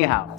Ni hao.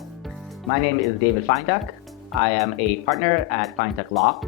My name is David Feintuck. I am a partner at Feintuck Law.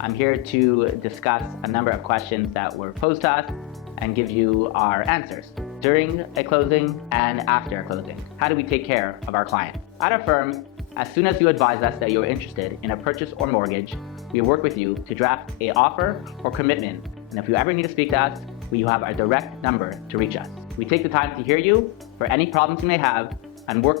I'm here to discuss a number of questions that were posed to us and give you our answers during a closing and after a closing. How do we take care of our client? At our firm, as soon as you advise us that you're interested in a purchase or mortgage, we work with you to draft an offer or commitment. And if you ever need to speak to us, we have a direct number to reach us. We take the time to hear you for any problems you may have and work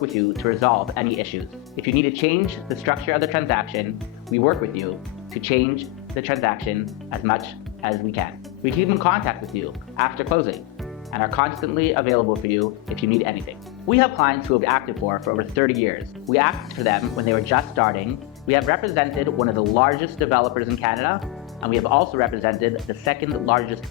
with you to resolve any issues. If you need to change the structure of the transaction, we work with you to change the transaction as much as we can. We keep in contact with you after closing and are constantly available for you if you need anything. We have clients who have acted for over 30 years. We acted for them when they were just starting. We have represented one of the largest developers in Canada, and we have also represented the second largest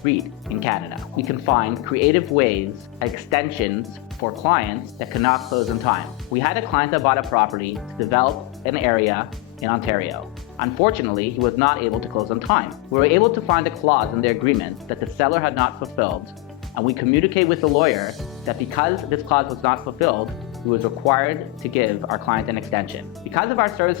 REIT in Canada. We can find creative ways, extensions for clients that cannot close in time. We had a client that bought a property to develop an area in Ontario. Unfortunately, he was not able to close on time. We were able to find a clause in the agreement that the seller had not fulfilled, and we communicate with the lawyer that because this clause was not fulfilled, he was required to give our client an extension. Because of our service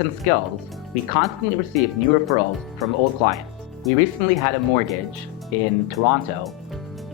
and skills, we constantly receive new referrals from old clients. We recently had a mortgage in Toronto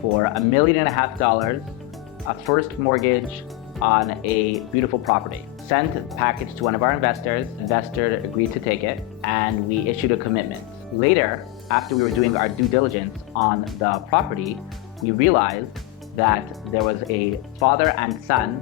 for $1.5 million, a first mortgage on a beautiful property. Sent the package to one of our investors. Investor agreed to take it, and we issued a commitment. Later, after we were doing our due diligence on the property, we realized that there was a father and son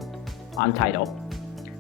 on title.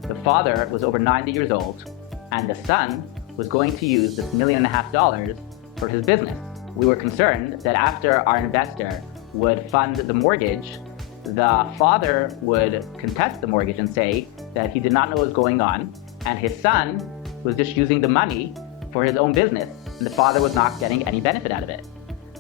The father was over 90 years old, and the son was going to use this $1.5 million for his business. We were concerned that after our investor would fund the mortgage, the father would contest the mortgage and say that he did not know what was going on, and his son was just using the money for his own business, and the father was not getting any benefit out of it.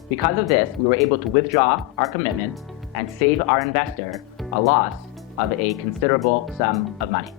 Because of this, we were able to withdraw our commitment and save our investor a loss of a considerable sum of money.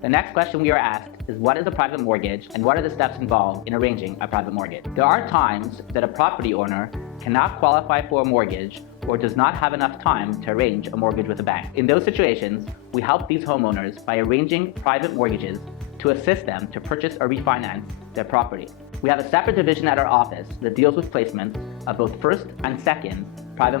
The next question we are asked is, what is a private mortgage and what are the steps involved in arranging a private mortgage? There are times that a property owner cannot qualify for a mortgage or does not have enough time to arrange a mortgage with a bank. In those situations, we help these homeowners by arranging private mortgages to assist them to purchase or refinance their property. We have a separate division at our office that deals with placements of both first and second private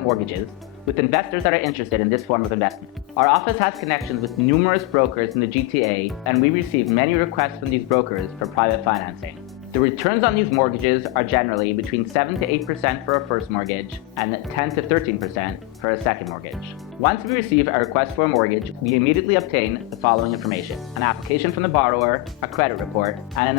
mortgages with investors that are interested in this form of investment. Our office has connections with numerous brokers in the GTA, and we receive many requests from these brokers for private financing. The returns on these mortgages are generally between 7 to 8% for a first mortgage and 10 to 13% for a second mortgage. Once we receive a request for a mortgage, we immediately obtain the following information: an application from the borrower, a credit report, and an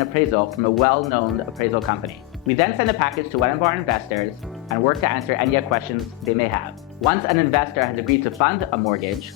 appraisal from a well-known appraisal company. We then send the package to one of our investors and work to answer any questions they may have. Once an investor has agreed to fund a mortgage,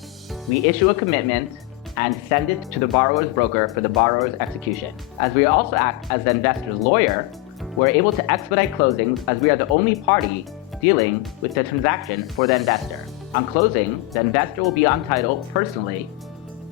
we issue a commitment and send it to the borrower's broker for the borrower's execution. As we also act as the investor's lawyer, we're able to expedite closings as we are the only party dealing with the transaction for the investor. On closing, the investor will be on title personally,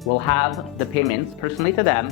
will have the payments personally to them,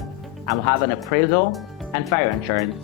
and will have an appraisal and fire insurance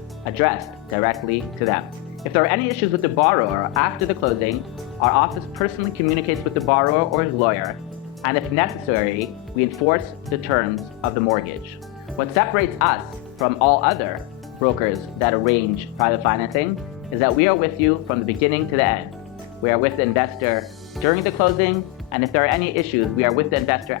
addressed directly to them. If there are any issues with the borrower after the closing, our office personally communicates with the borrower or his lawyer, and if necessary, we enforce the terms of the mortgage. What separates us from all other brokers that arrange private financing is that we are with you from the beginning to the end. We are with the investor during the closing, and if there are any issues, we are with the investor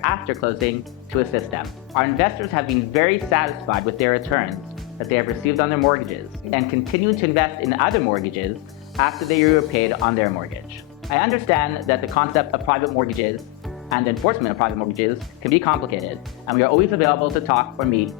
after closing to assist them. Our investors have been very satisfied with their returns that they have received on their mortgages and continue to invest in other mortgages after they are repaid on their mortgage. I understand that the concept of private mortgages and the enforcement of private mortgages can be complicated, and we are always available to talk or meet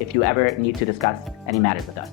if you ever need to discuss any matters with us.